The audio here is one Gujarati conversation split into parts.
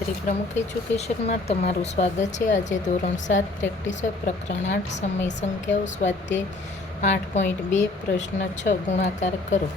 શ્રી પ્રમુખ એજ્યુકેશનમાં તમારું સ્વાગત છે। આજે ધોરણ 7 પ્રેક્ટિસ પ્રકરણ 8 સમય સંખ્યાઓ સ્વાધ્યાય 8.2 પ્રશ્ન 6 ગુણાકાર કરો।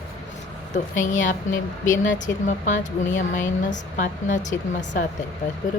તો અહીંયા આપણે 2/5 ગુણ્યા -5/7 આપ્યા બરાબર।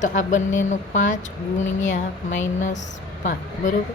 તો આ બંનેનું 5 ગુણ્યા -5 બરાબર,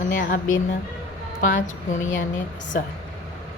અને આ બેના 5 ગુણ્યા ને 7।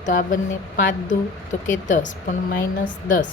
તો આ બંને 5 દૂ તો કે 10 પણ -10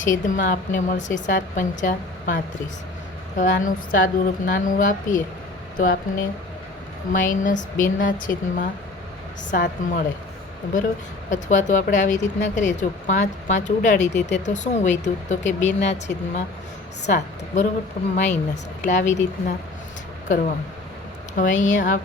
છેદમાં આપને મળશે 7 પંચા 35। હવે આનું સાદું રૂપ નાનું આપીએ તો આપને -2/7 મળે બરાબર। અથવા તો આપણે આવી રીતના કરીએ, જો 5 ઉડાડી દીધે તો શું વધ્યું તો કે 2/7 બરાબર, પણ માઇનસ, એટલે આવી રીતના કરવાનું। હવે અહીંયા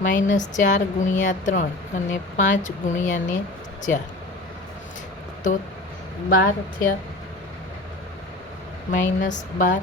-4 ગુણ્યા 3 અને 5 ગુણ્યા ને 4 તો 12 થયા, -12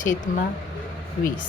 છેદમાં 20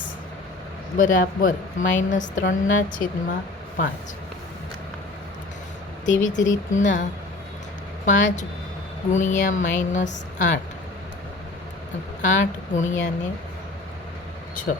બરાબર -3/5। તેવી જ રીતના 5 ગુણ્યા -8 8 ગુણ્યા ને 6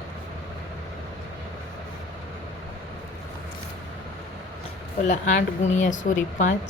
ઓલા 8 ગુણ્યા 5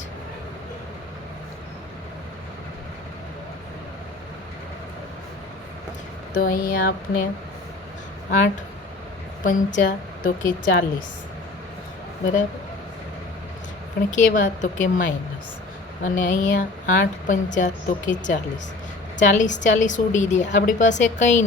તો અહીંયા આપણે 8 પંચા તો કે 40 બરાબર, પણ કેવા તો કે માઇનસ, અને અહીંયા 8 પંચા તો કે 40 ઉડી દે, આપણી પાસે કંઈ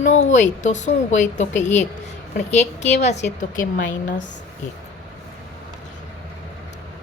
ન હોય તો શું હોય તો કે 1, પણ 1 કેવા છે તો કે -1।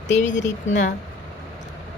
તેવી જ રીતના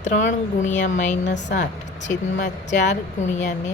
3 ગુણ્યા -8 છેદમાં 4 ગુણ્યા ને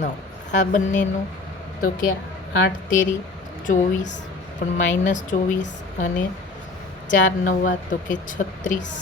9 આ બંનેનું તો કે 8 તેરી 24 પણ -24, અને 4 9 તો કે 36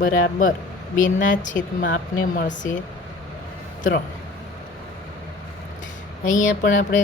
બરાબર 2/છેદમાં આપને મળશે 3। અહીંયા પણ આપણે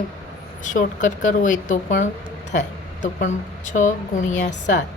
શોર્ટકટ કરવું હોય તો પણ થાય, તો પણ 6 ગુણ્યા 7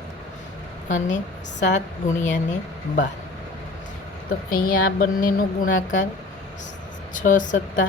અને 7 ગુણ્યા ને 12। તો અહીંયા આ બંનેનો ગુણાકાર 6 7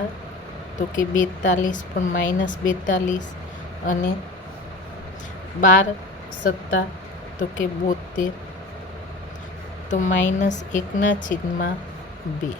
તો કે 42 પણ -42, અને 12 7 તો કે 72, તો -1/2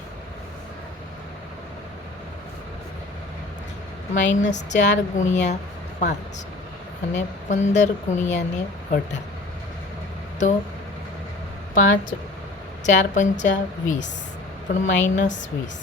-4 ગુણ્યા 5 અને 15 ગુણ્યા ને 18 તો 5 4 પંચા 20 પણ -20,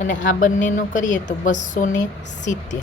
અને આ બંનેનો કરીએ તો 270।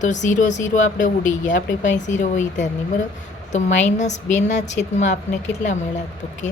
તો 0 0 આપણે ઉડી ગયા, આપણી પાસે 0 વધ્યા નહીં બરાબર। તો -2/છેદમાં આપણે કેટલા મળ્યા તો કે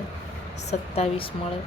27 મળે।